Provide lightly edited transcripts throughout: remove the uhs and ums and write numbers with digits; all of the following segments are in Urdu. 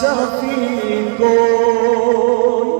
شفیع کوئی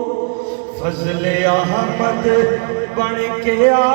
فضل احمد بن کے آیا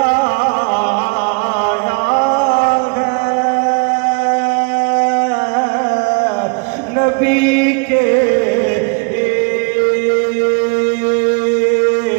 ہے نبی کے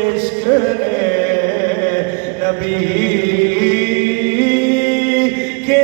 عشق نے نبی کے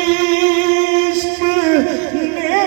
عشق نے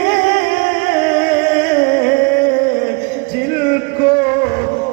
دل کو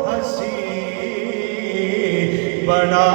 حسین بنایا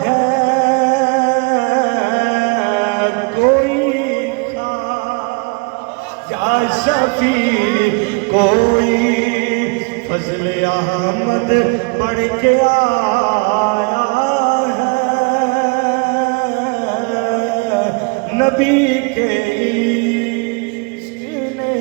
ہے کوئی یا شفیع کوئی فضل احمد بن کے آیا ہے نبی کے عشق نے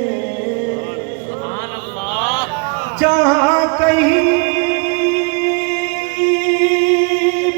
جہاں کہیں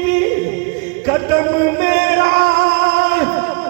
بھی قدم میرا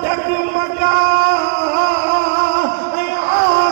ڈگمگایا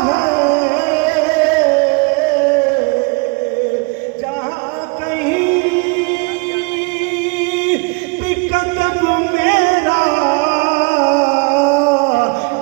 ہے جہاں کہیں بھی قدم میرا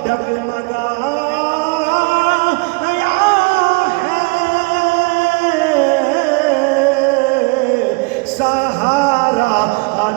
ڈگمگایا سہارا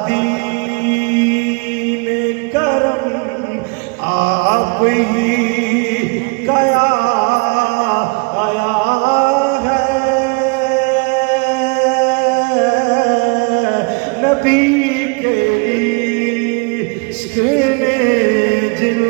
دین کرم آپ ہی گیا آیا ہے نبی کے عشق نے دل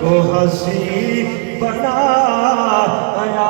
کو حسین بنایا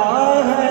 ہے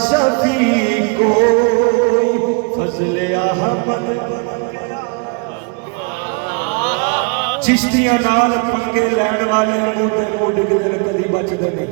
شفیع کوئی فضل احمد چشتیاں نال پنگے لین والے منہ تے منہ ڈگدے نے کدی بچدے نہیں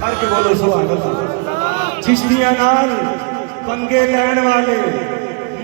کر کے بولو سبحان اللہ چشتیاں نال پنگے لین والے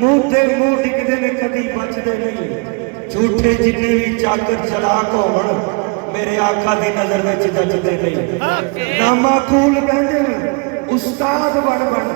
منہ تے منہ ڈگدے نے کدی بچدے نہیں جھوٹے جنے بھی چاکر چلاک ہون میرے آقا دی نظر وچ جچدے نہیں نا معقول بندے استاد بن بن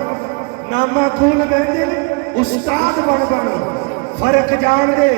نامعقول بندے استاد بن بن فرق جان دے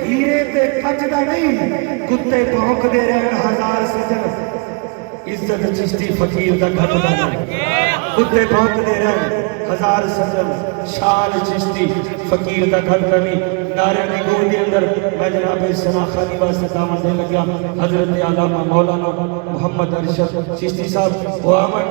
ہیرے تے کچ دا نہیں کتے بھونک دے رہن ہزار سجن عزت چشتی فقیر دا گھٹ دا نہیں کتے بھونک دے رہن ہزار سجن شان چشتی فقیر دا گھٹ دا نہیں نعرہ نگوہ دے اندر میں جناب سنا خانی واسطے دامن دے لگیا حضرت علامہ مولانا محمد ارشد چشتی صاحب وہ آمن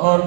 اور